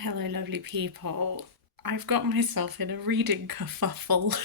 Hello, lovely people. I've got myself in a reading kerfuffle.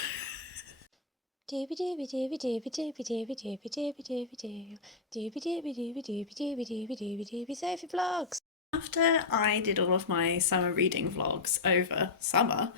Dooby dooby dooby dooby dooby dooby dooby dooby dooby doo. Dooby dooby dooby dooby dooby dooby dooby dooby Sophie vlogs. After I did all of my summer reading vlogs over summer,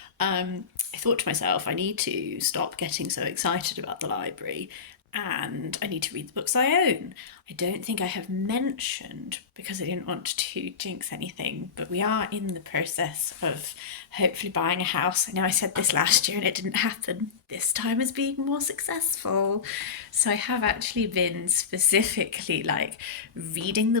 I thought to myself, I need to stop getting so excited about the library and I need to read the books I own. I don't think I have mentioned, because I didn't want to jinx anything, but we are in the process of hopefully buying a house. I know I said this last year and it didn't happen. This time is being more successful. So I have actually been specifically like reading the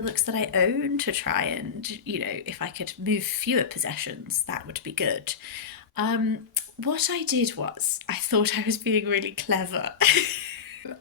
books that I own to try and, if I could move fewer possessions, that would be good. What I did was, I thought I was being really clever.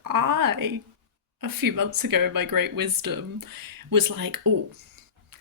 I, a few months ago, in my great wisdom, was like, oh,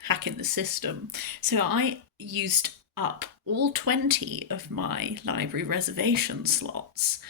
hacking the system. So I used up all 20 of my library reservation slots,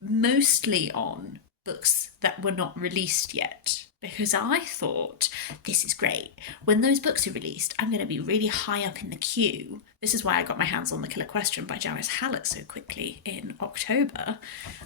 mostly on books that were not released yet. Because I thought, this is great. When those books are released, I'm going to be really high up in the queue. This is why I got my hands on The Killer Question by Janice Hallett so quickly in October.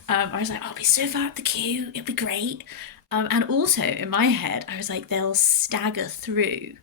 I was like, I'll be so far up the queue, it'll be great. And also in my head, I was like, they'll stagger through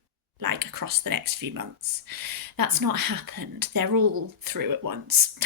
like across the next few months. That's not happened. They're all through at once.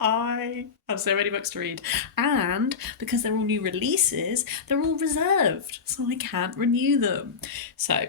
I have so many books to read, and because they're all new releases, they're all reserved, so I can't renew them. So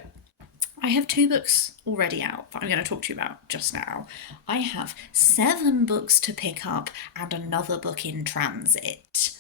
I have two books already out that I'm going to talk to you about just now. I have 7 books to pick up and another book in transit.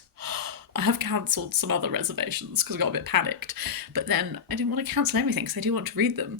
I have cancelled some other reservations because I got a bit panicked, but then I didn't want to cancel everything because I do want to read them.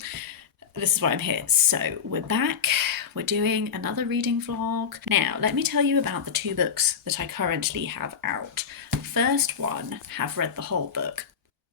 This is why I'm here. So we're back. We're doing another reading vlog. Now, let me tell you about the 2 books that I currently have out. First one, have read the whole book.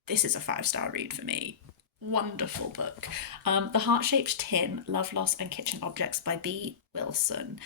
This is a 5-star read for me. Wonderful book. The Heart-Shaped Tin, Love, Loss and Kitchen Objects by B. Wilson.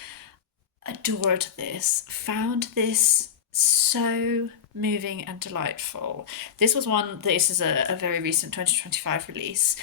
Adored this. Found this so moving and delightful. This is a very recent 2025 release.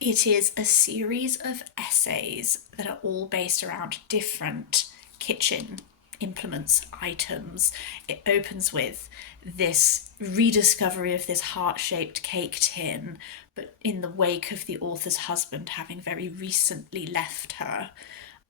It is a series of essays that are all based around different kitchen implements, items. It opens with this rediscovery of this heart shaped cake tin, but in the wake of the author's husband having very recently left her.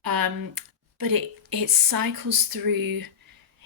But it cycles through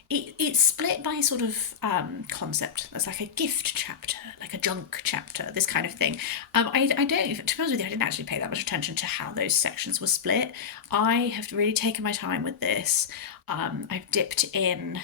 it's split by sort of concept. There's like a gift chapter, like a junk chapter, this kind of thing. I don't, to be honest with you, I didn't actually pay that much attention to how those sections were split. I have really taken my time with this. I've dipped in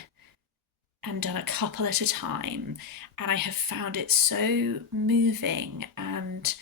and done a couple at a time, and I have found it so moving, and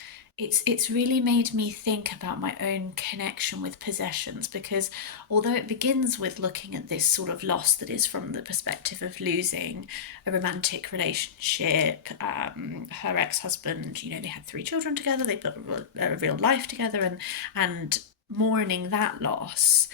it's really made me think about my own connection with possessions, because although it begins with looking at this sort of loss that is from the perspective of losing a romantic relationship, her ex-husband, they had 3 children together, they built a real life together, and mourning that loss,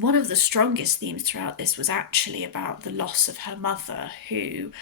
one of the strongest themes throughout this was actually about the loss of her mother, who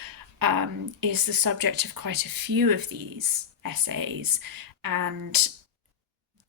is the subject of quite a few of these essays. And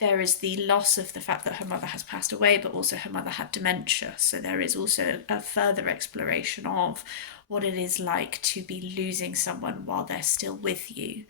there is the loss of the fact that her mother has passed away, but also her mother had dementia. So there is also a further exploration of what it is like to be losing someone while they're still with you,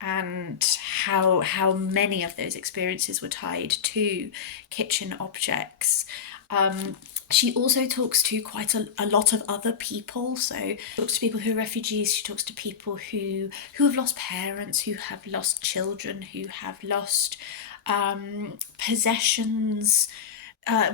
and how many of those experiences were tied to kitchen objects. She also talks to quite a lot of other people. So she talks to people who are refugees. She talks to people who have lost parents, who have lost children, who have lost possessions.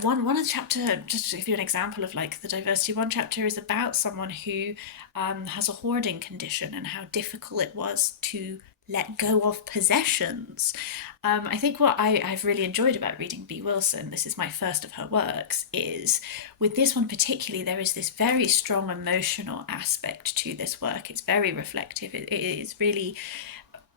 One chapter, just to give you an example of like the diversity, one chapter is about someone who has a hoarding condition and how difficult it was to let go of possessions. I think what I've really enjoyed about reading B. Wilson, this is my first of her works, is with this one particularly, there is this very strong emotional aspect to this work. It's very reflective. It is really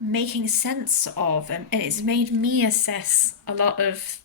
making sense of, and it's made me assess a lot of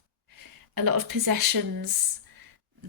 possessions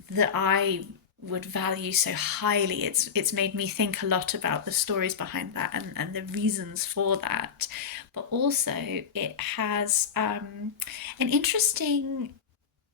that I would value so highly. It's made me think a lot about the stories behind that and the reasons for that. But also it has an interesting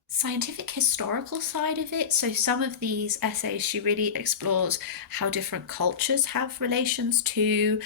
scientific historical side of it. So some of these essays, she really explores how different cultures have relations to,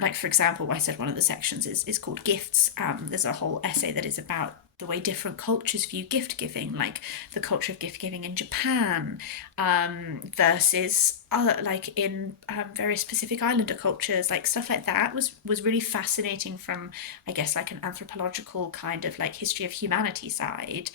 like for example, I said one of the sections is called gifts. There's a whole essay that is about the way different cultures view gift giving, like the culture of gift giving in Japan, versus other, like in very specific islander cultures, like stuff like that was really fascinating from, I guess, like an anthropological kind of like history of humanity side.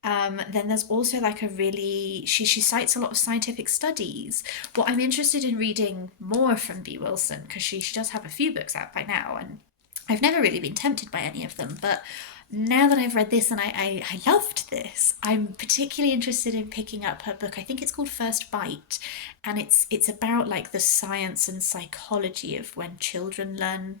Then there's also like a really she cites a lot of scientific studies. What I'm interested in reading more from B. Wilson, because she does have a few books out by now, and I've never really been tempted by any of them, but now that I've read this and I loved this, I'm particularly interested in picking up her book. I think it's called First Bite, and it's about like the science and psychology of when children learn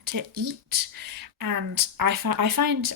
to eat. And I find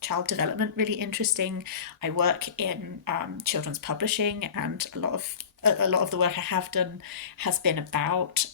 child development really interesting. I work in children's publishing, and a lot of the work I have done has been about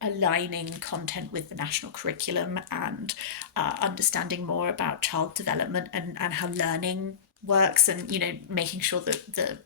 aligning content with the national curriculum and understanding more about child development and how learning works, and making sure that the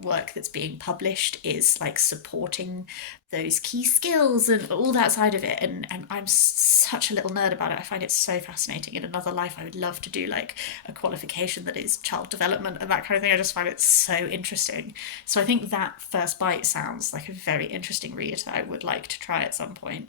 work that's being published is like supporting those key skills and all that side of it. And I'm such a little nerd about it. I find it so fascinating. In another life I would love to do like a qualification that is child development and that kind of thing. I just find it so interesting. So I think that First Bite sounds like a very interesting read that I would like to try at some point.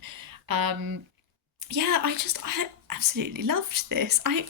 Yeah, I absolutely loved this. I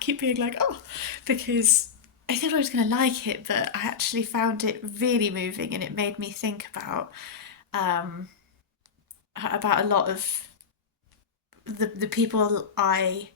keep being like, oh, because I thought I was going to like it, but I actually found it really moving, and it made me think um, about a lot of the people I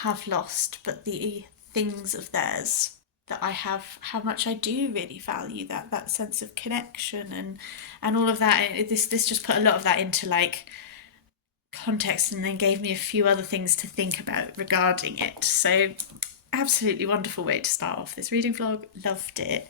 have lost, but the things of theirs that I have, how much I do really value that sense of connection and all of that. This just put a lot of that into like context, and then gave me a few other things to think about regarding it. So absolutely wonderful way to start off this reading vlog. Loved it.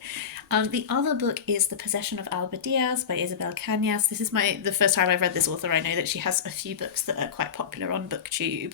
The other book is The Possession of Alba Diaz by Isabel Canas. This is the first time I've read this author. I know that she has a few books that are quite popular on BookTube.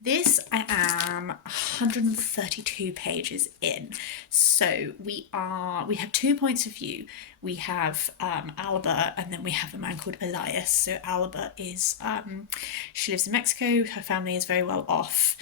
This I am 132 pages in. So we have 2 points of view. We have Alba, and then we have a man called Elias. So Alba is she lives in Mexico. Her family is very well off.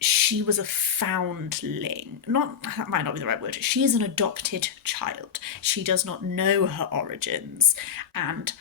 She was a foundling. Not that might not be the right word. She is an adopted child. She does not know her origins, and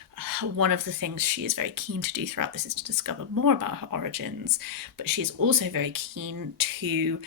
one of the things she is very keen to do throughout this is to discover more about her origins. But she is also very keen to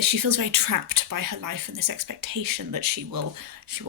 she feels very trapped by her life and this expectation that she will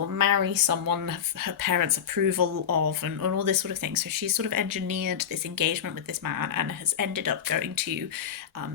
marry someone her parents' approval of, and all this sort of thing. So she's sort of engineered this engagement with this man and has ended up going to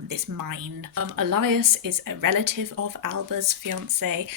this mine. Elias is a relative of Alba's fiance.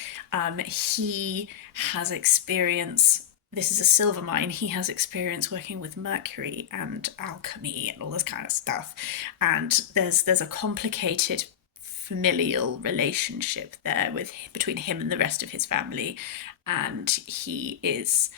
He has experience. This is a silver mine. He has experience working with mercury and alchemy and all this kind of stuff. And there's a complicated familial relationship there between him and the rest of his family, and he is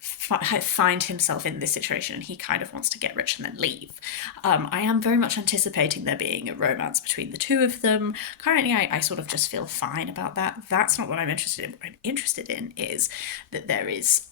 find himself in this situation, and he kind of wants to get rich and then leave. I am very much anticipating there being a romance between the two of them. Currently, I sort of just feel fine about that. That's not what I'm interested in. What I'm interested in is that there is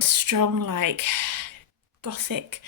strong, like, gothic,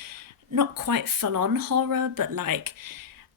not quite full-on horror, but like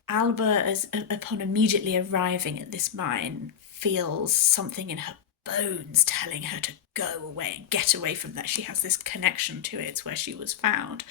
Alba, upon immediately arriving at this mine, feels something in her bones telling her to go away and get away from that. She has this connection to it. It's where she was found.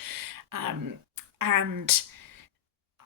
And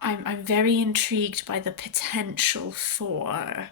I'm very intrigued by the potential for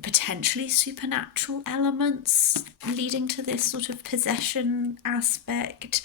potentially supernatural elements leading to this sort of possession aspect.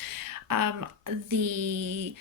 The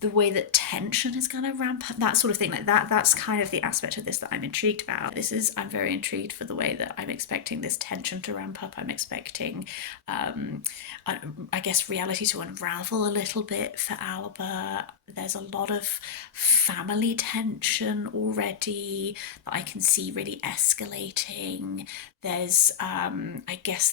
the way that tension is going to ramp up, that sort of thing, like that's kind of the aspect of this that I'm intrigued about. I'm very intrigued for the way that I'm expecting this tension to ramp up. I'm expecting I guess reality to unravel a little bit for Alba. There's a lot of family tension already that I can see really escalating. There's I guess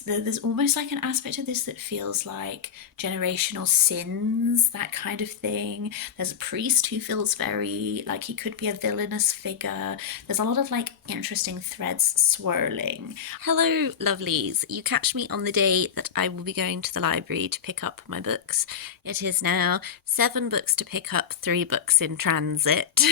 there's almost like an aspect of this that feels like generational sins, that kind of thing. There's a priest who feels very like he could be a villainous figure. There's a lot of like interesting threads swirling. Hello, lovelies. You catch me on the day that I will be going to the library to pick up my books. It is now 7 books to pick up, 3 books in transit.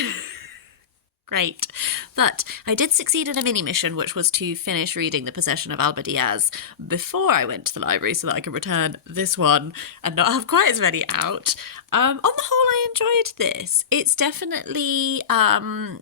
Great. But I did succeed in a mini mission, which was to finish reading The Possession of Alba Diaz before I went to the library so that I could return this one and not have quite as many out. On the whole, I enjoyed this. It's definitely I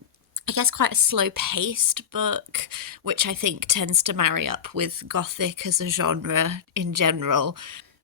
guess quite a slow-paced book, which I think tends to marry up with Gothic as a genre in general.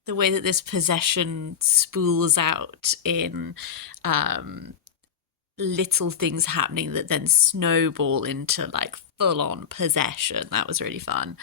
The way that this possession spools out in little things happening that then snowball into like full-on possession. That was really fun.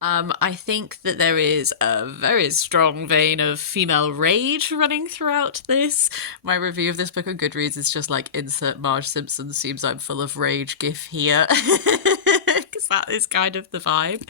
I think that there is a very strong vein of female rage running throughout this. My review of this book on Goodreads is just like insert Marge Simpson seems I'm full of rage gif here. Because that is kind of the vibe.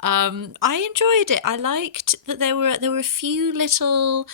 I enjoyed it. I liked that there were a few little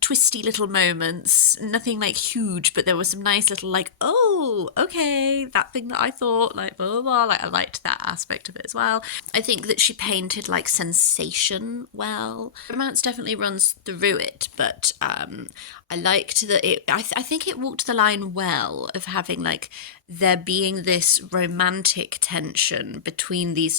twisty little moments, nothing like huge, but there was some nice little like, oh, okay, that thing that I thought, like blah blah blah. Like I liked that aspect of it as well. I think that she painted like sensation well. Romance definitely runs through it, but I liked that it I think it walked the line well of having like there being this romantic tension between these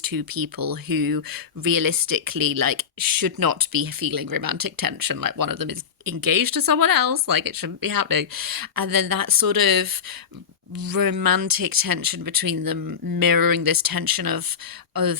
two people who realistically like should not be feeling romantic tension. Like one of them is engaged to someone else, like it shouldn't be happening, and then that sort of romantic tension between them mirroring this tension of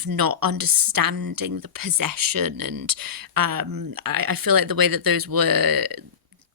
not understanding the possession. And I feel like the way that those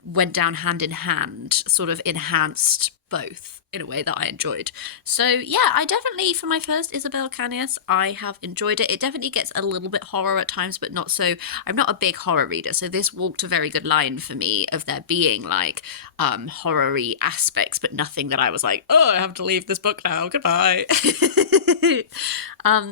went down hand in hand sort of enhanced both in a way that I enjoyed. So yeah, I definitely, for my first Isabel Canas, I have enjoyed it. It definitely gets a little bit horror at times, but not so. I'm not a big horror reader, so this walked a very good line for me of there being like horror-y aspects, but nothing that I was like, oh, I have to leave this book now, goodbye.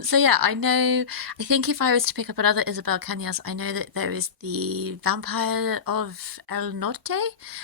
So yeah, I think if I was to pick up another Isabel Canas, I know that there is the Vampire of El Norte.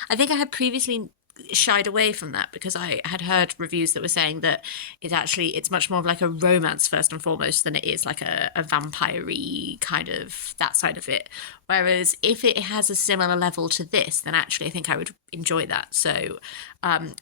I think I had previously shied away from that because I had heard reviews that were saying that it's much more of like a romance first and foremost than it is like a vampire-y kind of that side of it. Whereas if it has a similar level to this, then actually I think I would enjoy that. So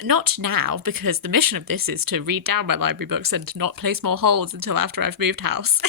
not now, because the mission of this is to read down my library books and to not place more holds until after I've moved house.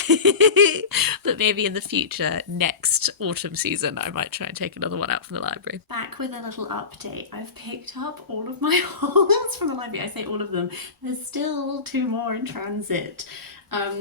But maybe in the future, next autumn season, I might try and take another one out from the library. Back with a little update. I've picked up all of my holds from the library. I say all of them. There's still 2 more in transit.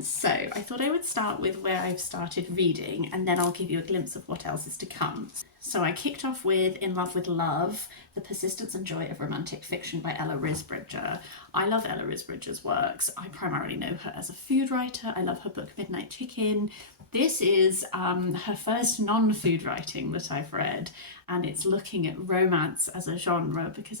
So I thought I would start with where I've started reading, and then I'll give you a glimpse of what else is to come. So I kicked off with In Love with Love, The Persistence and Joy of Romantic Fiction by Ella Risbridger. I love Ella Risbridger's works. I primarily know her as a food writer. I love her book Midnight Chicken. This is her first non-food writing that I've read, and it's looking at romance as a genre because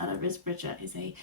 Ella Risbridger is a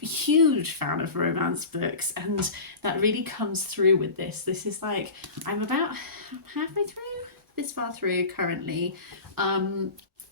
huge fan of romance books, and that really comes through with this. This is like, I'm about halfway through, this far through currently.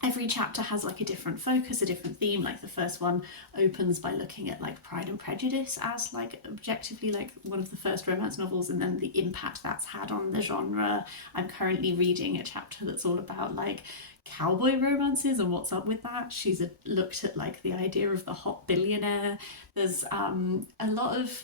Every chapter has like a different focus, a different theme. Like the first one opens by looking at like Pride and Prejudice as like objectively like one of the first romance novels, and then the impact that's had on the genre. I'm currently reading a chapter that's all about like cowboy romances and what's up with that. She's looked at like the idea of the hot billionaire. There's a lot of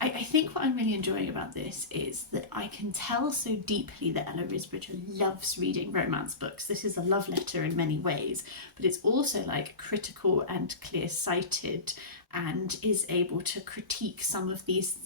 I think what I'm really enjoying about this is that I can tell so deeply that Ella Risbridger loves reading romance books. This is a love letter in many ways, but it's also like critical and clear-sighted and is able to critique some of these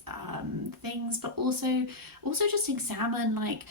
things, but also just examine like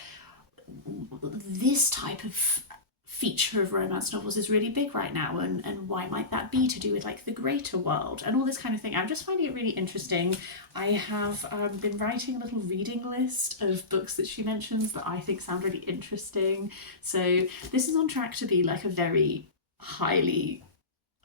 this type of feature of romance novels is really big right now, and why might that be to do with like the greater world and all this kind of thing. I'm just finding it really interesting. I have been writing a little reading list of books that she mentions that I think sound really interesting. So this is on track to be like a very highly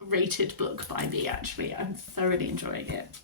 rated book by me, actually. I'm thoroughly enjoying it.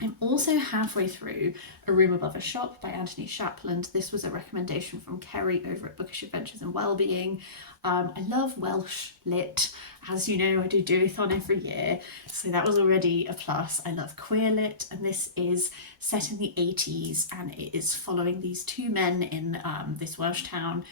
I'm also halfway through A Room Above a Shop by Anthony Shapland. This was a recommendation from Kerry over at Bookish Adventures and Wellbeing. I love Welsh lit. As you know, I do do-a-thon every year, so that was already a plus. I love queer lit, and this is set in the 80s, and it is following these two men in this Welsh town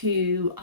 who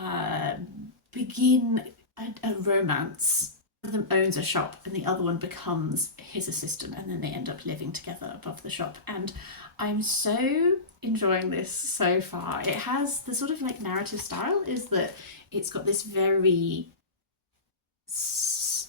begin a romance. One of them owns a shop and the other one becomes his assistant, and then they end up living together above the shop. And I'm so enjoying this so far. It has the sort of like narrative style is that it's got this very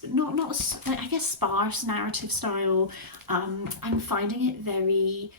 not I guess sparse narrative style. I'm finding it very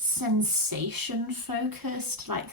sensation focused. Like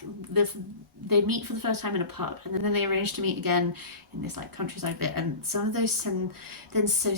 they meet for the first time in a pub, and then they arrange to meet again in this like countryside bit, and some of those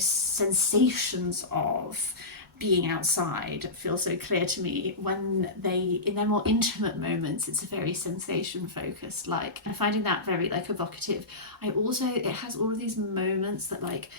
sensations of being outside feel so clear to me. When they, in their more intimate moments, it's a very sensation focused. Like I'm finding that very like evocative. It has all of these moments that like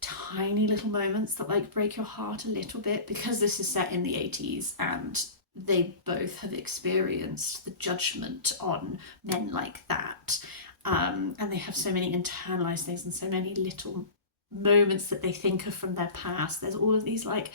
tiny little moments that like break your heart a little bit, because this is set in the 80s and they both have experienced the judgment on men like that, and they have so many internalized things and so many little moments that they think of from their past. There's all of these like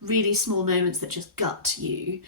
really small moments that just gut you.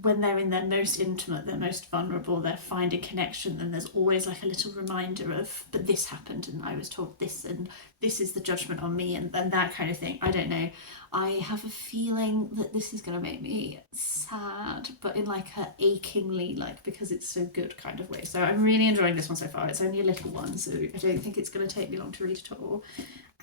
When they're in their most intimate, their most vulnerable, they're finding connection, and there's always like a little reminder of, but this happened and I was told this, and this is the judgment on me, and that kind of thing. I don't know. I have a feeling that this is going to make me sad, but in like a achingly, like because it's so good kind of way. So I'm really enjoying this one so far. It's only a little one, so I don't think it's going to take me long to read at all.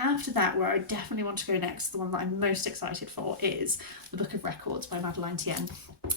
After that, where I definitely want to go next, the one that I'm most excited for is The Book of Records by Madeline Thien.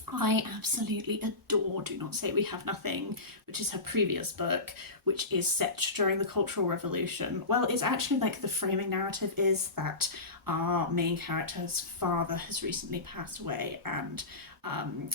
I absolutely adore Do Not Say We Have Nothing, which is her previous book, which is set during the Cultural Revolution. Well, it's actually like the framing narrative is that our main character's father has recently passed away, and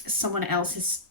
someone else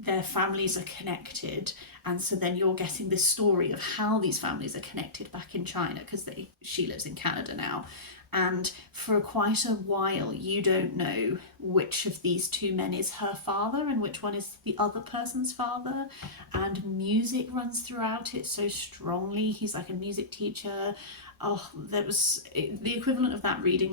their families are connected, and so then you're getting this story of how these families are connected back in China, because she lives in Canada now, and for quite a while you don't know which of these two men is her father and which one is the other person's father, and music runs throughout it so strongly. He's like a music teacher. Oh, that was the equivalent of that reading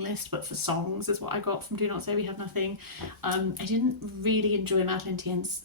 list, but for songs is what I got from Do Not Say We Have Nothing. I didn't really enjoy Madeline Thien's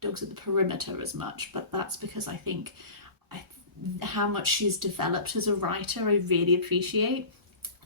Dogs at the Perimeter as much, but that's because I think how much she's developed as a writer I really appreciate.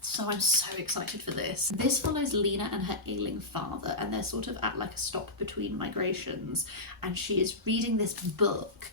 So I'm so excited for this. This follows Lena and her ailing father, and they're sort of at like a stop between migrations, and she is reading this book.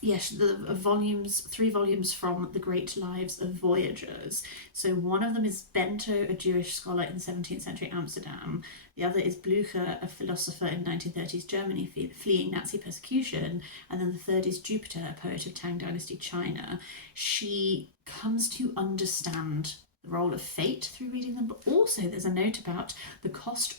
Yes, the volumes, 3 volumes from The Great Lives of Voyagers. So one of them is Bento, a Jewish scholar in 17th century Amsterdam. The other is Blücher, a philosopher in 1930s Germany fleeing Nazi persecution. And then the third is Jupiter, a poet of Tang Dynasty China. She comes to understand the role of fate through reading them, but also there's a note about the cost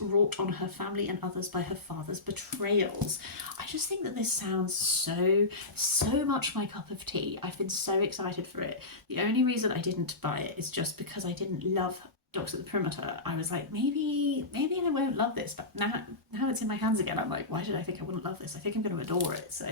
wrought on her family and others by her father's betrayals. I just think that this sounds so much my cup of tea. I've been so excited for it. The only reason I didn't buy it is just because I didn't love Dogs at the Perimeter. I was like, maybe I won't love this, but now it's in my hands again. I'm like, why did I think I wouldn't love this? I think I'm going to adore it. So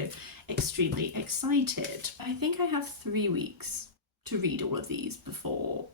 extremely excited. I think I have 3 weeks to read all of these before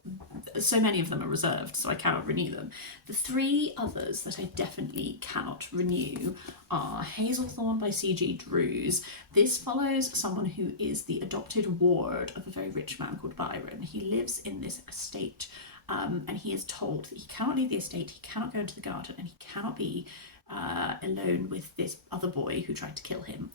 so many of them are reserved, so I cannot renew them. The 3 others that I definitely cannot renew are Hazelthorn by C.G. Drews. This follows someone who is the adopted ward of a very rich man called Byron. He lives in this estate, and he is told that he cannot leave the estate, he cannot go into the garden, and he cannot be alone with this other boy who tried to kill him.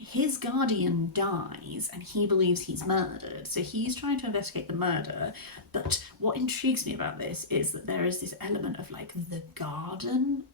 his guardian dies and he believes he's murdered, so he's trying to investigate the murder. But what intrigues me about this is that there is this element of like the garden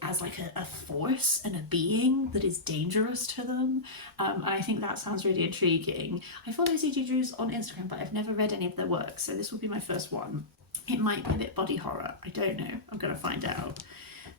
as like a force and a being that is dangerous to them, and I think that sounds really intriguing. I follow CG Drews on Instagram, but I've never read any of their work, so this will be my first one. It might be a bit body horror, I don't know, I'm gonna find out.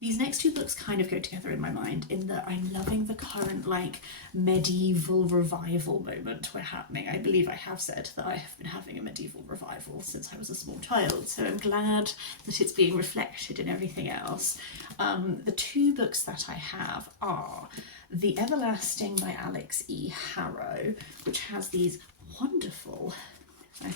These next two books kind of go together in my mind in that I'm loving the current like medieval revival moment we're happening. I believe I have said that I have been having a medieval revival since I was a small child, so I'm glad that it's being reflected in everything else. The two books that I have are The Everlasting by Alix E. Harrow, which has these wonderful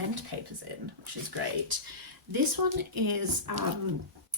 end papers in, which is great. This one is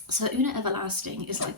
so Una Everlasting is like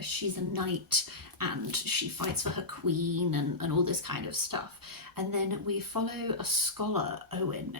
she's a knight and she fights for her queen and all this kind of stuff. And then we follow a scholar, Owen,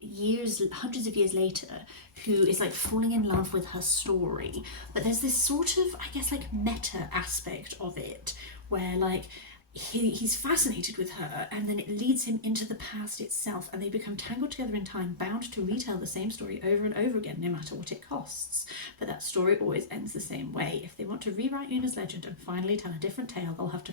hundreds of years later, who is like falling in love with her story. But there's this sort of, I guess, like meta aspect of it where like he's fascinated with her, and then it leads him into the past itself, and they become tangled together in time, bound to retell the same story over and over again, no matter what it costs. But that story always ends the same way. If they want to rewrite Una's legend and finally tell a different tale, they'll have to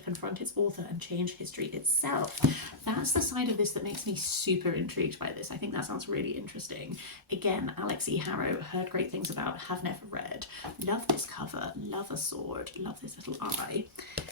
confront its author and change history itself. That's the side of this that makes me super intrigued by this. I think that sounds really interesting. Again, Alix E. Harrow, heard great things about, have never read. Love this cover, love a sword, love this little eye.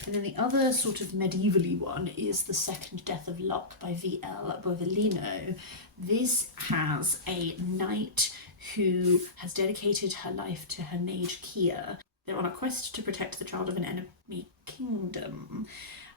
And then the other sort of medievally one is The Second Death of Locke by V.L. Bovalino. This has a knight who has dedicated her life to her mage Kia. They're on a quest to protect the child of an enemy kingdom.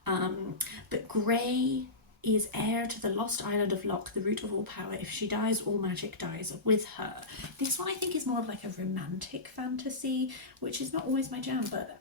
But Grey is heir to the lost island of Locke, the root of all power. If she dies, all magic dies with her. This one I think is more of like a romantic fantasy, which is not always my jam, but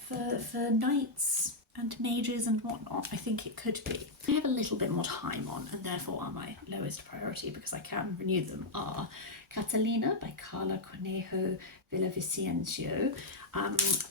for knights and mages and whatnot, I think it could be. I have a little bit more time on, and therefore are my lowest priority because I can renew them, are Catalina by Karla, Cornejo, Villavicencio.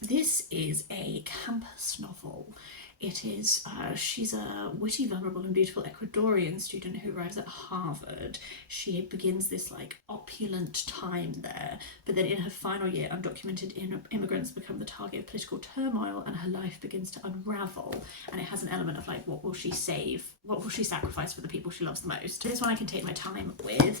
This is a campus novel. It is, she's a witty, vulnerable and beautiful Ecuadorian student who arrives at Harvard. She begins this like opulent time there, but then in her final year, undocumented immigrants become the target of political turmoil and her life begins to unravel. And it has an element of like, what will she save? What will she sacrifice for the people she loves the most? This one I can take my time with.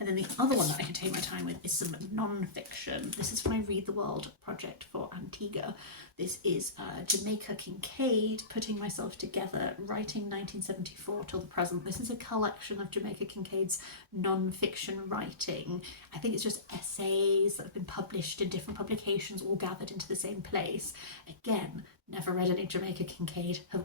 And then the other one that I can take my time with is some non-fiction. This is from my Read the World project for Antigua. This is Jamaica Kincaid, Putting Myself Together, Writing 1974 till the Present. This is a collection of Jamaica Kincaid's non-fiction writing. I think it's just essays that have been published in different publications, all gathered into the same place. Again, never read any Jamaica Kincaid, have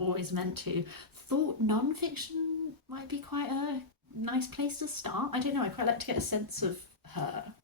always meant to. Thought non-fiction might be quite a nice place to start. I don't know, I quite like to get a sense of her,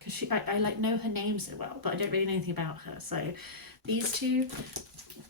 because I like know her name so well, but I don't really know anything about her. So these two,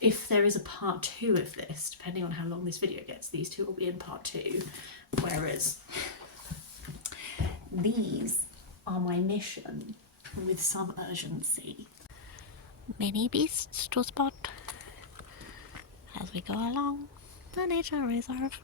if there is a part 2 of this, depending on how long this video gets, these two will be in part 2, whereas these are my mission with some urgency. Many beasts to spot as we go along the nature reserve.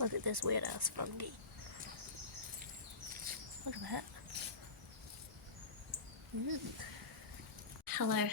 Look at this weird ass fungi. Look at that.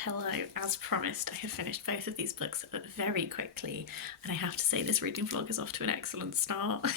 Hello, as promised, I have finished both of these books very quickly, and I have to say this reading vlog is off to an excellent start.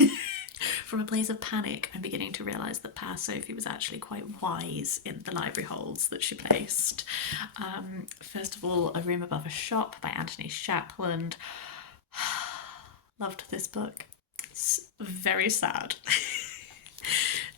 from a place of panic, I'm beginning to realise that past Sophie was actually quite wise in the library holds that she placed. First of all, A Room Above a Shop by Anthony Shapland. Loved this book. It's very sad.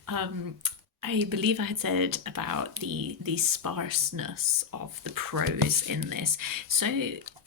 I believe I had said about the sparseness of the prose in this. So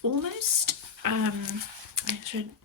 almost,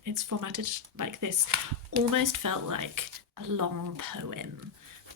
it's formatted like this, almost felt like a long poem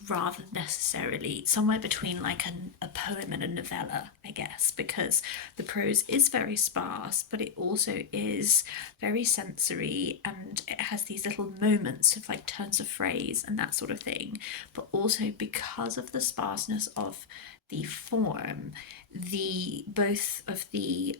rather than necessarily somewhere between like a poem and a novella, I guess, because the prose is very sparse, but it also is very sensory, and it has these little moments of like turns of phrase and that sort of thing. But also because of the sparseness of the form, the both of the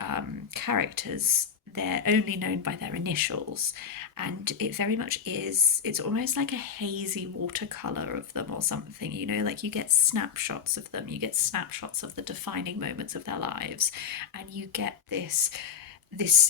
characters, they're only known by their initials, and it very much is, it's almost like a hazy watercolor of them or something, you know, like you get snapshots of them, you get snapshots of the defining moments of their lives, and you get this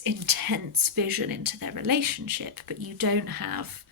intense vision into their relationship, but you don't have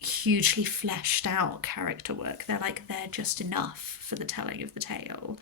hugely fleshed out character work. They're just enough for the telling of the tale.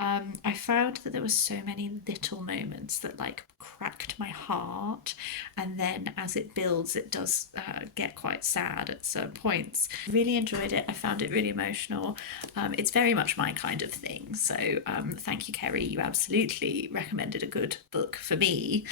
I found that there were so many little moments that like cracked my heart, and then as it builds, it does get quite sad at certain points. Really enjoyed it. I found it really emotional. It's very much my kind of thing. So thank you, Kerry. You absolutely recommended a good book for me.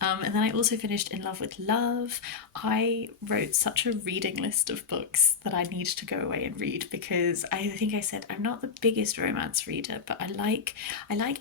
And then I also finished In Love with Love. I wrote such a reading list of books that I need to go away and read, because I think I said I'm not the biggest romance reader, but I like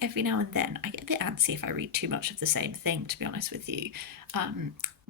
every now and then. I get a bit antsy if I read too much of the same thing, to be honest with you.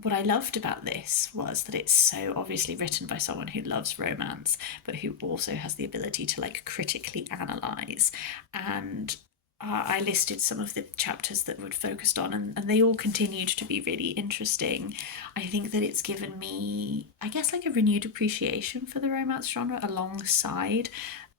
What I loved about this was that it's so obviously written by someone who loves romance, but who also has the ability to like critically analyse. And I listed some of the chapters that we'd focused on, and they all continued to be really interesting. I think that it's given me, I guess, like a renewed appreciation for the romance genre, alongside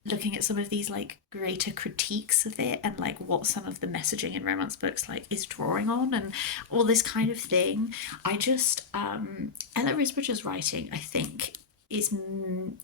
looking at some of these like greater critiques of it, and like what some of the messaging in romance books like is drawing on, and all this kind of thing. I just Ella Risbridger's writing, I think, is,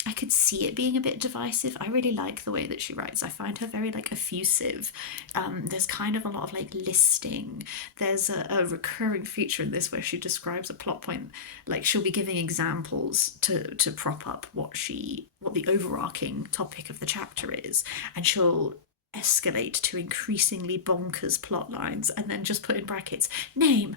I could see it being a bit divisive. I really like the way that she writes. I find her very like effusive. There's kind of a lot of like listing. There's a recurring feature in this where she describes a plot point, like she'll be giving examples to prop up what the overarching topic of the chapter is, and she'll escalate to increasingly bonkers plot lines and then just put in brackets, name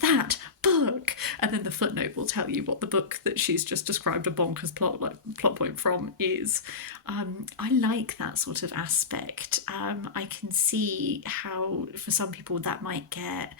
that book, and then the footnote will tell you what the book that she's just described a bonkers plot point from is. I like that sort of aspect. I can see how for some people that might get,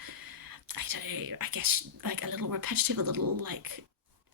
I don't know, I guess like a little repetitive, a little like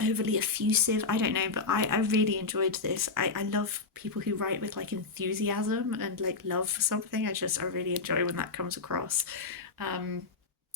overly effusive, I don't know, but I really enjoyed this. I love people who write with like enthusiasm and like love for something. I really enjoy when that comes across. And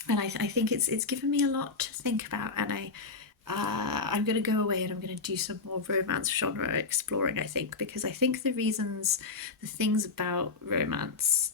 I think it's given me a lot to think about, and I'm going to go away and I'm going to do some more romance genre exploring, I think, because I think the things about romance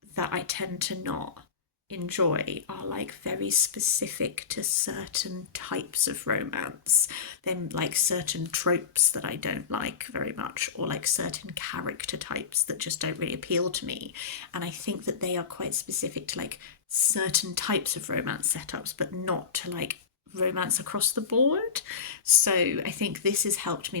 that I tend to not enjoy are like very specific to certain types of romance, then like certain tropes that I don't like very much, or like certain character types that just don't really appeal to me. And I think that they are quite specific to like certain types of romance setups, but not to like romance across the board. So I think this has helped me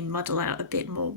muddle out a bit more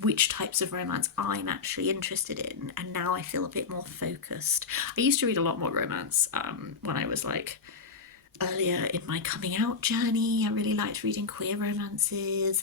which types of romance I'm actually interested in, and now I feel a bit more focused. I used to read a lot more romance when I was like earlier in my coming out journey. I really liked reading queer romances.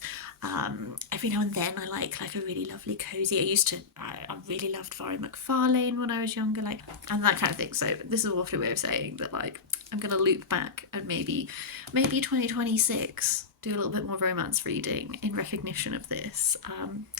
Every now and then I like a really lovely cozy. I really loved Vara McFarlane when I was younger, like, and that kind of thing. So this is a waffly way of saying that like I'm gonna loop back and maybe 2026 do a little bit more romance reading in recognition of this.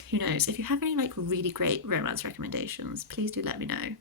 Who knows? If you have any like really great romance recommendations, please do let me know.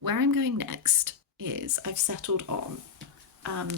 Where I'm going next is I've settled on. I'm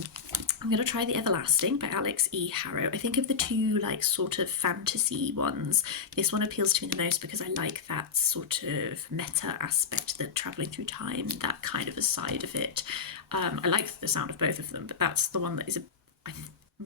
going to try The Everlasting by Alix E. Harrow. I think of the two like sort of fantasy ones, this one appeals to me the most because I like that sort of meta aspect, that travelling through time, that kind of a side of it. I like the sound of both of them, but that's the one that is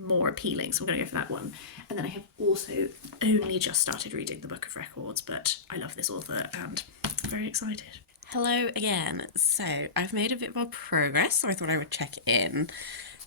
more appealing, so I'm going to go for that one. And then I have also only just started reading the Book of Records, but I love this author and I'm very excited. Hello again. So I've made a bit more progress, so I thought I would check in.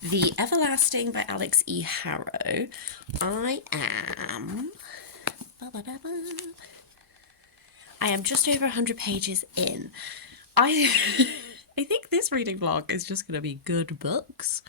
The Everlasting by Alix E. Harrow. I am just over 100 pages in. I think this reading vlog is just going to be good books.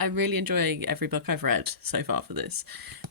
I'm really enjoying every book I've read so far for this.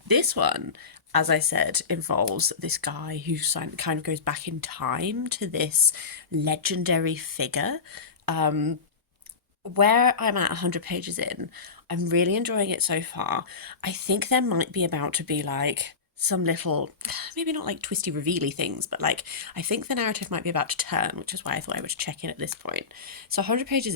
This one, as I said, involves this guy who kind of goes back in time to this legendary figure. Where I'm at 100 pages in, I'm really enjoying it so far. I think there might be about to be like some little, maybe not like twisty revealy things, but like I think the narrative might be about to turn, which is why I thought I would check in at this point. So 100 pages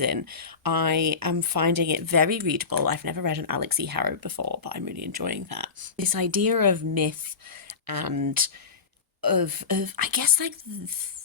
in, I am finding it very readable. I've never read an Alix E. Harrow before, but I'm really enjoying that. This idea of myth and of I guess like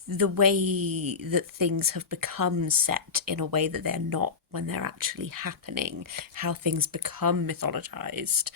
the way that things have become set in a way that they're not when they're actually happening, how things become mythologized.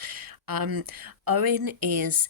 Owen is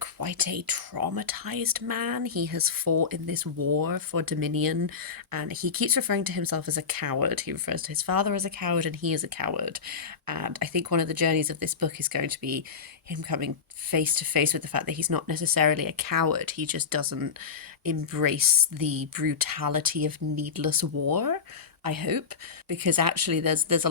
quite a traumatized man. He has fought in this war for Dominion, and he keeps referring to himself as a coward. He refers to his father as a coward, and he is a coward. And I think one of the journeys of this book is going to be him coming face to face with the fact that he's not necessarily a coward. He just doesn't embrace the brutality of needless war, I hope, because actually there's a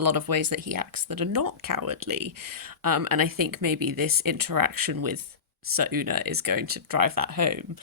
lot of ways that he acts that are not cowardly. And I think maybe this interaction with Sir Una is going to drive that home.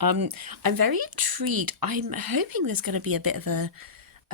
I'm very intrigued. I'm hoping there's going to be a bit of a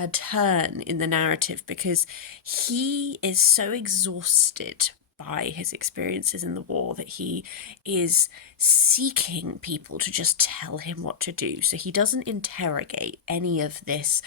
turn in the narrative, because he is so exhausted by his experiences in the war that he is seeking people to just tell him what to do. So he doesn't interrogate any of this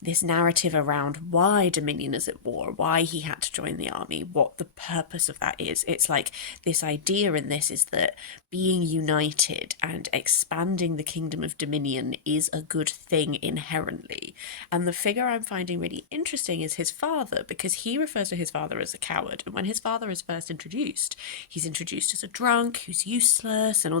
this narrative around why Dominion is at war, why he had to join the army, what the purpose of that is. It's like this idea in this is that being united and expanding the kingdom of Dominion is a good thing inherently. And the figure I'm finding really interesting is his father, because he refers to his father as a coward. And when his father is first introduced, he's introduced as a drunk who's useless and all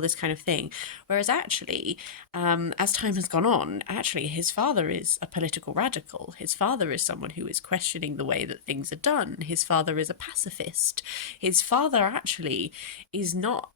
this kind of thing. Whereas actually, as time has gone on, actually his father is a political radical. His father is someone who is questioning the way that things are done. His father is a pacifist. His father actually is not,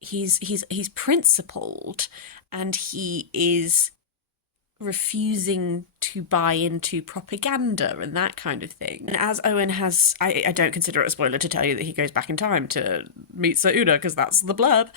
he's principled, and he is refusing to buy into propaganda and that kind of thing. And as Owen has, I don't consider it a spoiler to tell you that he goes back in time to meet Sir Una, because that's the blurb.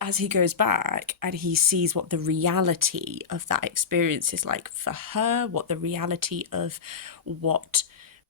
As he goes back and he sees what the reality of that experience is like for her, what the reality of what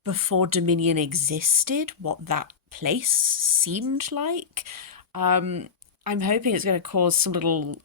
before Dominion existed, what that place seemed like. I'm hoping it's going to cause some little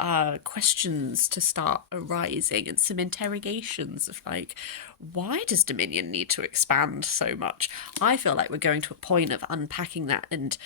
questions to start arising, and some interrogations of like, why does Dominion need to expand so much? I feel like we're going to a point of unpacking that and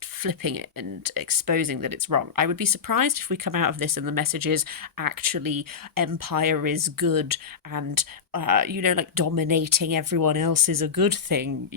flipping it and exposing that it's wrong. I would be surprised if we come out of this and the message is actually empire is good and like dominating everyone else is a good thing,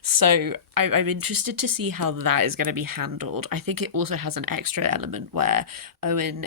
So I'm interested to see how that is going to be handled. I think it also has an extra element where Owen,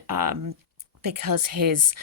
because his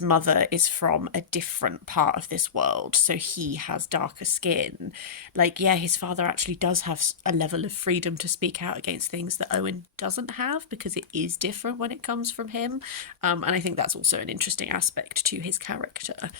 mother is from a different part of this world, so he has darker skin. Like, yeah, his father actually does have a level of freedom to speak out against things that Owen doesn't have, because it is different when it comes from him. And I think that's also an interesting aspect to his character.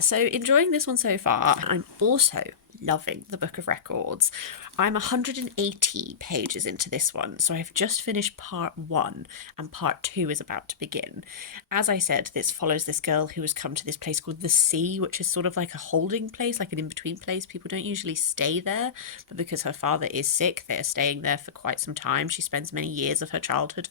So enjoying this one so far. I'm also loving the Book of Records. I'm 180 pages into this one, so I've just finished part 1 and part 2 is about to begin. As I said, this follows this girl who has come to this place called the Sea, which is sort of like a holding place, like an in-between place. People don't usually stay there, but because her father is sick, they're staying there for quite some time. She spends many years of her childhood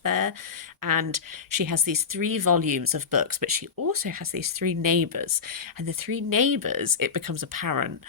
there, and she has these 3 volumes of books, but she also has these 3 neighbours, and the 3 neighbours, it becomes apparent,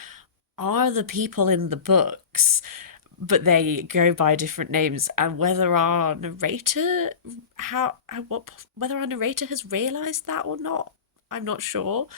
are the people in the books, but they go by different names. And whether our narrator has realised that or not, I'm not sure.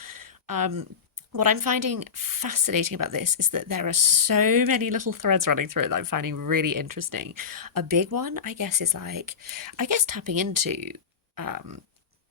what I'm finding fascinating about this is that there are so many little threads running through it that I'm finding really interesting. A big one, I guess, is like, I guess tapping into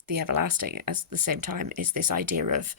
the everlasting at the same time is this idea of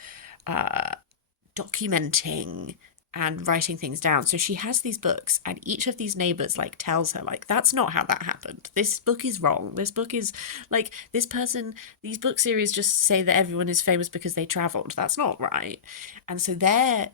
documenting and writing things down. So she has these books, and each of these neighbors like tells her like, that's not how that happened. This book is wrong. This book is like, this person, these book series just say that everyone is famous because they traveled. That's not right. And so they're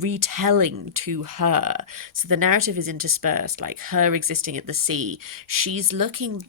retelling to her, so the narrative is interspersed, like her existing at the sea. She's looking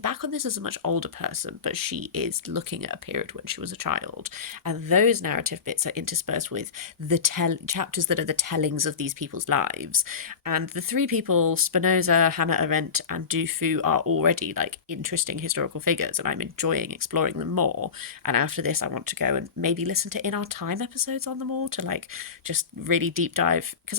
back on this as a much older person, but she is looking at a period when she was a child, and those narrative bits are interspersed with the chapters that are the tellings of these people's lives. And the three people, Spinoza, Hannah Arendt, and Du Fu, are already like interesting historical figures, and I'm enjoying exploring them more. And after this I want to go and maybe listen to In Our Time episodes on them all, to like just really deep dive, because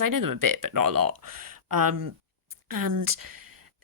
I know them a bit but not a lot. And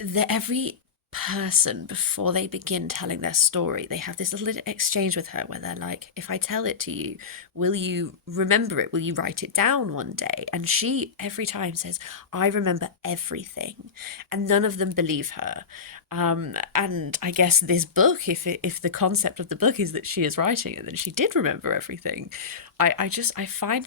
every person, before they begin telling their story, they have this little exchange with her where they're like, if I tell it to you, will you remember it? Will you write it down one day? And she every time says, I remember everything. And none of them believe her. And I guess this book, if the concept of the book is that she is writing it, then she did remember everything. I find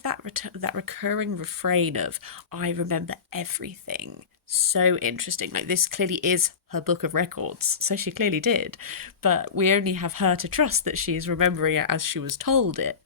that recurring refrain of I remember everything so interesting. Like, this clearly is her book of records, so she clearly did, but we only have her to trust that she is remembering it as she was told it.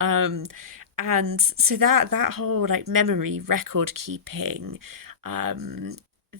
And so that whole like memory record keeping,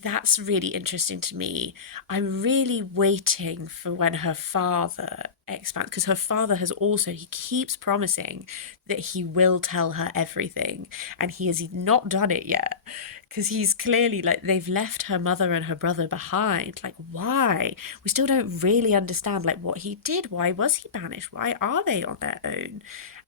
that's really interesting to me. I'm really waiting for when her father expands, because her father has also, he keeps promising that he will tell her everything, and he has not done it yet, because he's clearly like, they've left her mother and her brother behind. Like, why? We still don't really understand like what he did. Why was he banished? Why are they on their own?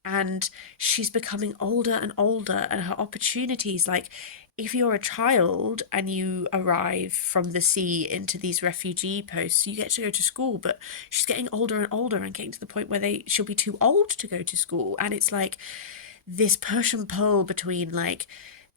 And she's becoming older and older, and her opportunities, like, if you're a child and you arrive from the sea into these refugee posts, you get to go to school, but she's getting older and older and getting to the point where she'll be too old to go to school. And it's like this push and pull between like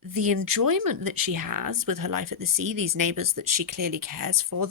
the enjoyment that she has with her life at the sea, these neighbors that she clearly cares for.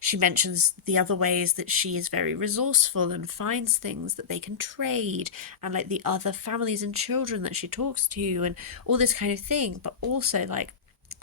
She mentions the other ways that she is very resourceful and finds things that they can trade, and like the other families and children that she talks to, and all this kind of thing. But also like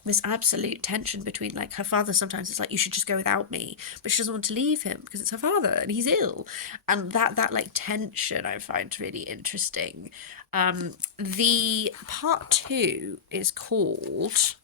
this absolute tension between like her father, sometimes it's like, you should just go without me, but she doesn't want to leave him because it's her father and he's ill. And that like tension I find really interesting. The part 2 is called,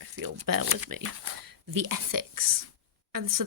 if you'll bear with me, The Ethics. And so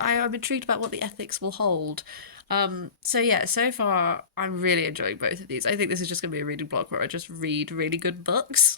I'm intrigued about what the ethics will hold. So yeah, so far I'm really enjoying both of these. I think this is just going to be a reading blog where I just read really good books.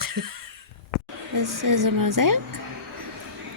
This is a mosaic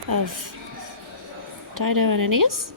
of Dido and Aeneas.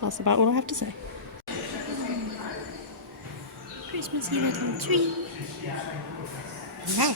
That's about what I have to say. Christmassy little tree. Then,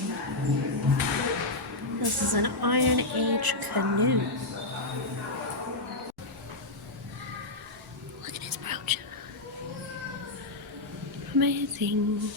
this is an Iron Age canoe. Look at its brooch. Amazing.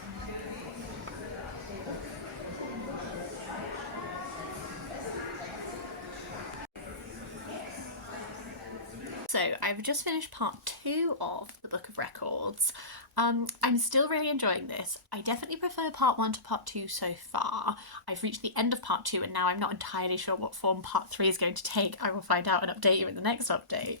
So I've just finished part 2 of the Book of Records. I'm still really enjoying this. I definitely prefer part 1 to part 2 so far. I've reached the end of part 2 and now I'm not entirely sure what form part 3 is going to take. I will find out and update you in the next update.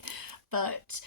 But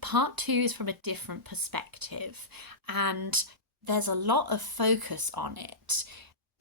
part 2 is from a different perspective, and there's a lot of focus on it.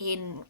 I'm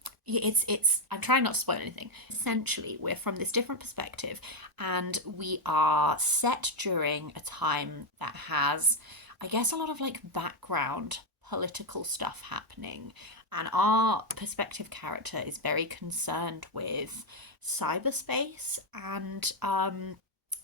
trying not to spoil anything. Essentially, we're from this different perspective, and we are set during a time that has, I guess, a lot of like background political stuff happening, and our perspective character is very concerned with cyberspace and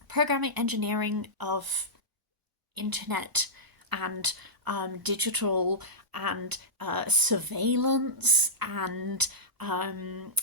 programming, engineering of internet and digital and surveillance and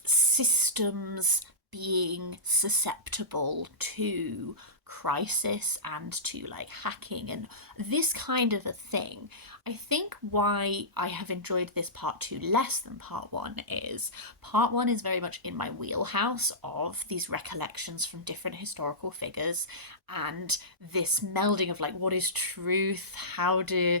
systems being susceptible to crisis and to like hacking and this kind of a thing. I think why I have enjoyed this part 2 less than part 1 is part 1 is very much in my wheelhouse of these recollections from different historical figures and this melding of like what is truth, how do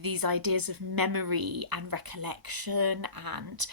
these ideas of memory and recollection and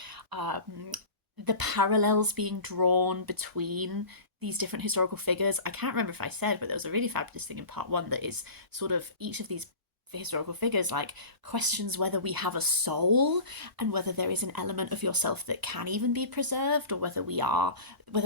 the parallels being drawn between these different historical figures. I can't remember if I said, but there was a really fabulous thing in part 1 that is sort of each of these historical figures like questions whether we have a soul and whether there is an element of yourself that can even be preserved, or whether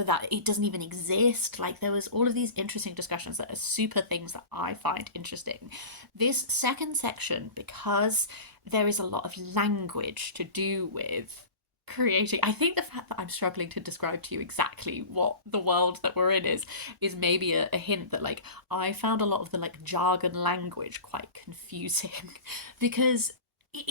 that it doesn't even exist. Like there was all of these interesting discussions that are super things that I find interesting. This second section, because there is a lot of language to do with creating, I think the fact that I'm struggling to describe to you exactly what the world that we're in is maybe a hint that like I found a lot of the like jargon language quite confusing because it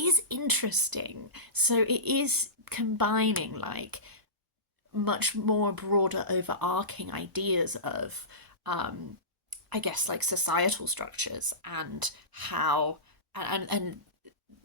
is interesting. So it is combining like much more broader overarching ideas of I guess like societal structures and how and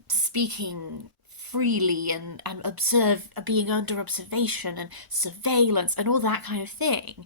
speaking freely and observe being under observation and surveillance and all that kind of thing.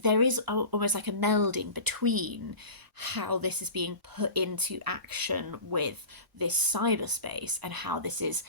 There is almost like a melding between how this is being put into action with this cyberspace and how this is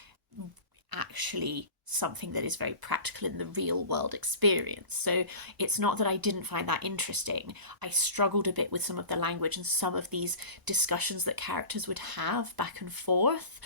actually something that is very practical in the real world experience. So it's not that I didn't find that interesting. I struggled a bit with some of the language and some of these discussions that characters would have back and forth.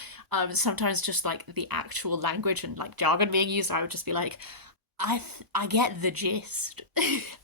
Sometimes just like the actual language and like jargon being used, I would just be like, I get the gist.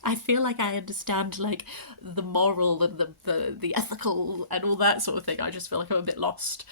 I feel like I understand like the moral and the ethical and all that sort of thing. I just feel like I'm a bit lost.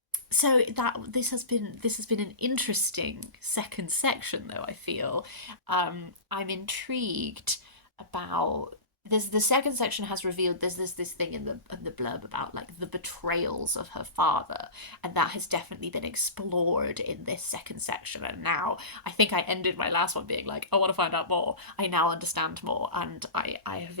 So that this has been an interesting second section though. I feel I'm intrigued about there's the second section has revealed there's this thing in the blurb about like the betrayals of her father, and that has definitely been explored in this second section. And now I think I ended my last one being like, I want to find out more. I now understand more, and I have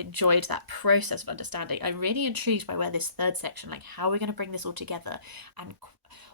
enjoyed that process of understanding. I'm really intrigued by where this third section, like how are we going to bring this all together and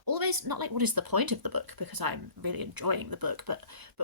almost not like what is the point of the book, because I'm really enjoying the book, but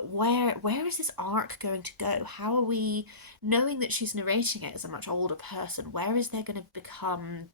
where is this arc going to go? How are we, knowing that she's narrating it as a much older person, where is there going to become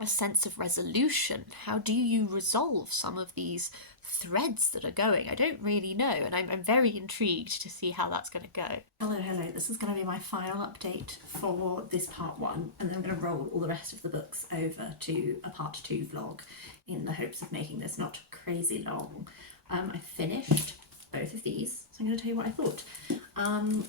a sense of resolution? How do you resolve some of these threads that are going? I don't really know, and I'm very intrigued to see how that's going to go. Hello, this is going to be my final update for this part 1, and then I'm going to roll all the rest of the books over to a part 2 vlog in the hopes of making this not crazy long. I finished both of these, so I'm going to tell you what I thought.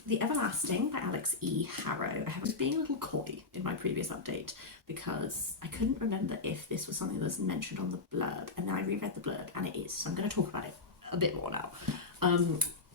The Everlasting by Alix E. Harrow. I was being a little coy in my previous update because I couldn't remember if this was something that was mentioned on the blurb, and then I reread the blurb and it is, so I'm going to talk about it a bit more now.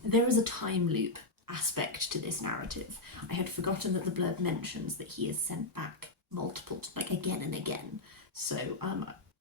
There is a time loop aspect to this narrative. I had forgotten that the blurb mentions that he is sent back multiple, like again and again. So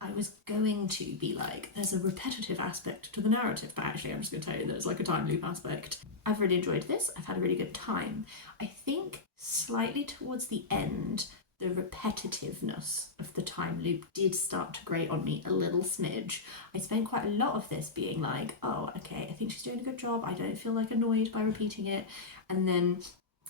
I was going to be like, there's a repetitive aspect to the narrative, but actually I'm just going to tell you there's like a time loop aspect. I've really enjoyed this. I've had a really good time. I think slightly towards the end, the repetitiveness of the time loop did start to grate on me a little smidge. I spent quite a lot of this being like, oh, okay, I think she's doing a good job. I don't feel like annoyed by repeating it. And then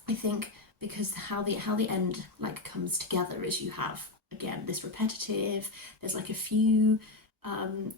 I think because how the end like comes together is you have, again, this repetitive, there's like a few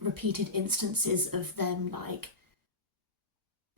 repeated instances of them like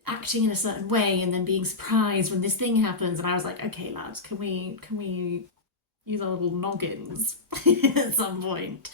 acting in a certain way and then being surprised when this thing happens, and I was like, okay lads, can we use our little noggins at some point?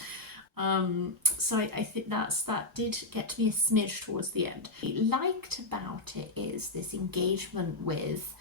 So I think that did get to me a smidge towards the end. What I liked about it is this engagement with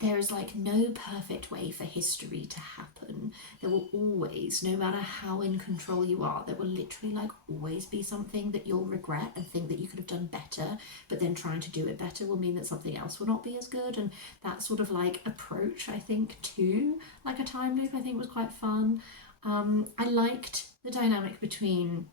there is like no perfect way for history to happen. There will always, no matter how in control you are, there will literally like always be something that you'll regret and think that you could have done better, but then trying to do it better will mean that something else will not be as good. And that sort of like approach, I think, to like a time loop, I think was quite fun. I liked the dynamic between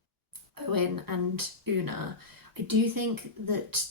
Owen and Una. I do think that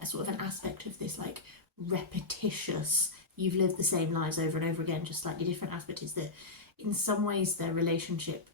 a sort of an aspect of this like repetitious, you've lived the same lives over and over again, just slightly different aspect is that in some ways their relationship,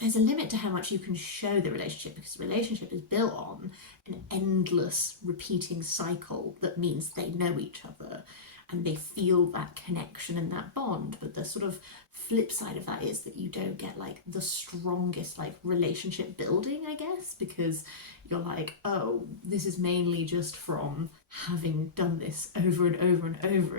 there's a limit to how much you can show the relationship, because the relationship is built on an endless repeating cycle that means they know each other and they feel that connection and that bond. But the sort of flip side of that is that you don't get like the strongest like relationship building, I guess, because you're like, oh, this is mainly just from having done this over and over and over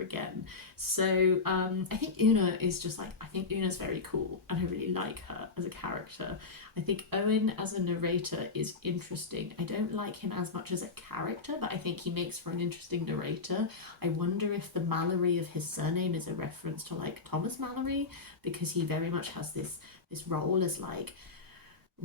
again. So I think Una's very cool and I really like her as a character. I think Owen as a narrator is interesting. I don't like him as much as a character, but I think he makes for an interesting narrator. I wonder if the Mallory of his surname is a reference to like Thomas Mallory, because he very much has this role as like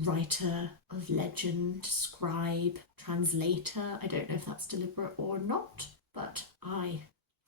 writer of legend, scribe, translator. I don't know if that's deliberate or not, but I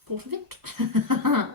thought of it. Yeah,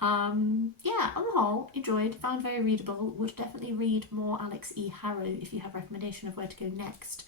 on the whole, enjoyed, found very readable, would definitely read more Alix E. Harrow if you have recommendation of where to go next.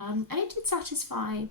And it did satisfied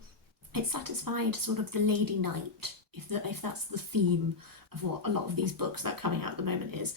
sort of the lady knight, if that's the theme of what a lot of these books that are coming out at the moment is.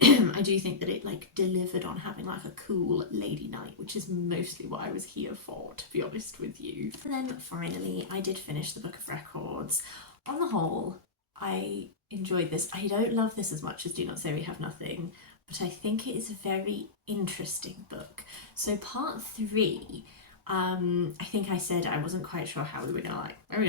I do think that it like delivered on having like a cool lady knight, which is mostly what I was here for, to be honest with you. And then finally, I did finish the Book of Records. On the whole, I enjoyed this. I don't love this as much as Do Not Say We Have Nothing, but I think it is a very interesting book. So part 3, I think I said I wasn't quite sure how we were gonna like, where are we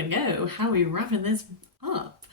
gonna go? How are we wrapping this up?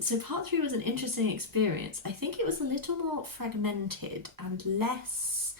So part 3 was an interesting experience. I think it was a little more fragmented and less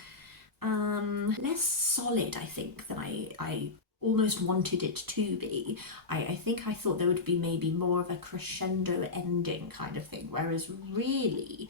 solid, I think, than I almost wanted it to be. I think I thought there would be maybe more of a crescendo ending kind of thing, whereas really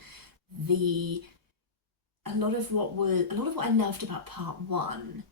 a lot of what I loved about part 1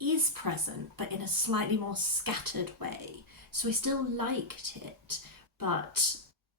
is present, but in a slightly more scattered way. So I still liked it, but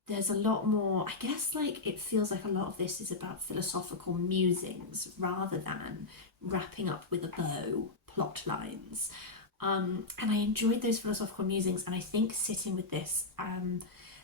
there's a lot more, I guess, like it feels like a lot of this is about philosophical musings rather than wrapping up with a bow plot lines. And I enjoyed those philosophical musings, and I think sitting with this,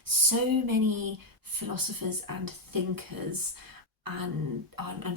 so many philosophers and thinkers and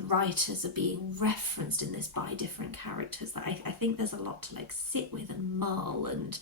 writers are being referenced in this by different characters. That I think there's a lot to like sit with and mull, and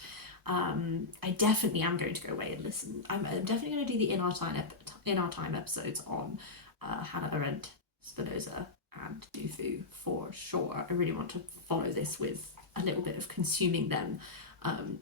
I definitely am going to go away and listen. I'm definitely going to do the In Our Time episodes on Hannah Arendt, Spinoza and Dufu for sure. I really want to follow this with a little bit of consuming them,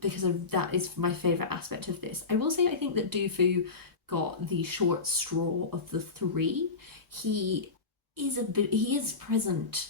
because that is my favourite aspect of this. I will say I think that Dufu got the short straw of the 3. He is present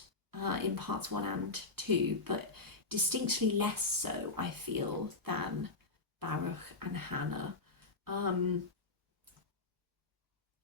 in parts 1 and 2, but distinctly less so, I feel, than Baruch and Hannah. And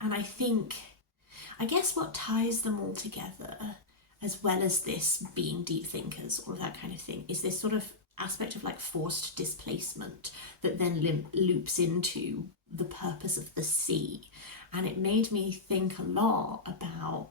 I guess what ties them all together, as well as this being deep thinkers or that kind of thing, is this sort of aspect of like forced displacement that then loops into the purpose of the sea. And it made me think a lot about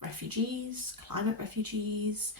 refugees, climate refugees.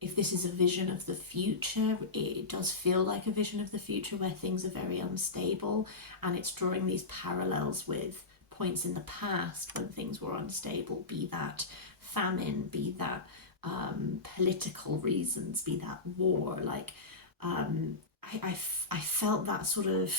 If this is a vision of the future, it does feel like a vision of the future where things are very unstable, and it's drawing these parallels with points in the past when things were unstable, be that famine, be that political reasons, be that war. Like I felt that sort of,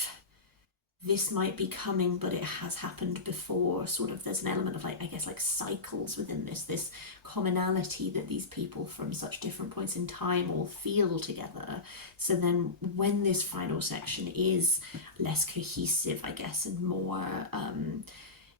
this might be coming, but it has happened before. Sort of, there's an element of like, I guess, like cycles within this commonality that these people from such different points in time all feel together. So then when this final section is less cohesive, I guess, and more,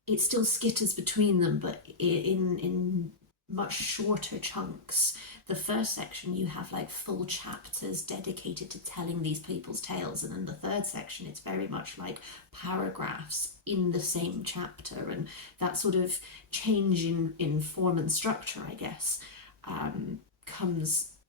it still skitters between them, but in much shorter chunks. The first section you have like full chapters dedicated to telling these people's tales, and then the third section it's very much like paragraphs in the same chapter, and that sort of change in form and structure, I guess,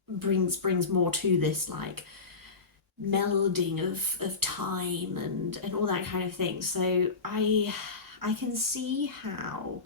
brings more to this like melding of time and all that kind of thing. So I can see how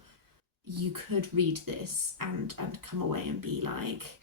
you could read this and come away and be like,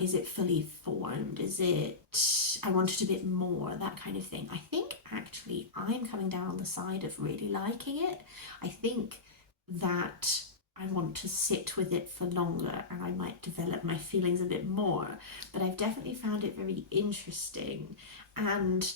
is it fully formed? Is it, I wanted a bit more, that kind of thing. I think actually I'm coming down on the side of really liking it. I think that I want to sit with it for longer and I might develop my feelings a bit more. But I've definitely found it very interesting. And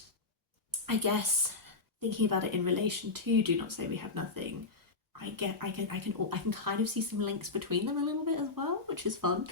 I guess thinking about it in relation to Do Not Say We Have Nothing, I can kind of see some links between them a little bit as well, which is fun.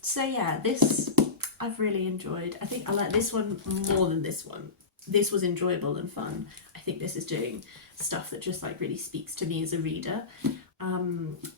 So yeah, this I've really enjoyed. I think I like this one more than this one. This was enjoyable and fun. I think this is doing stuff that just like really speaks to me as a reader.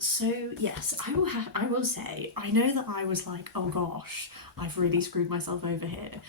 So yes, I will say, I know that I was like, oh gosh, I've really screwed myself over here.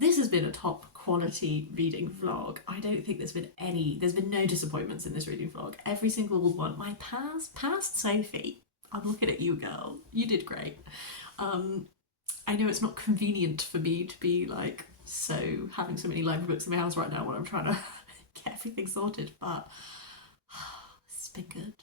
This has been a top quality reading vlog. I don't think there's been no disappointments in this reading vlog. Every single one. My past Sophie, I'm looking at you, girl. You did great. I know it's not convenient for me to be like having so many library books in my house right now when I'm trying to get everything sorted, but this has been good.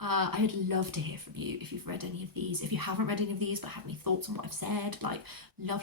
I'd love to hear from you if you've read any of these. If you haven't read any of these but have any thoughts on what I've said, like love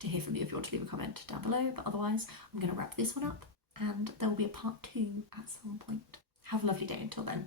to hear from you if you want to leave a comment down below. But otherwise, I'm going to wrap this one up and there will be a part 2 at some point. Have a lovely day until then.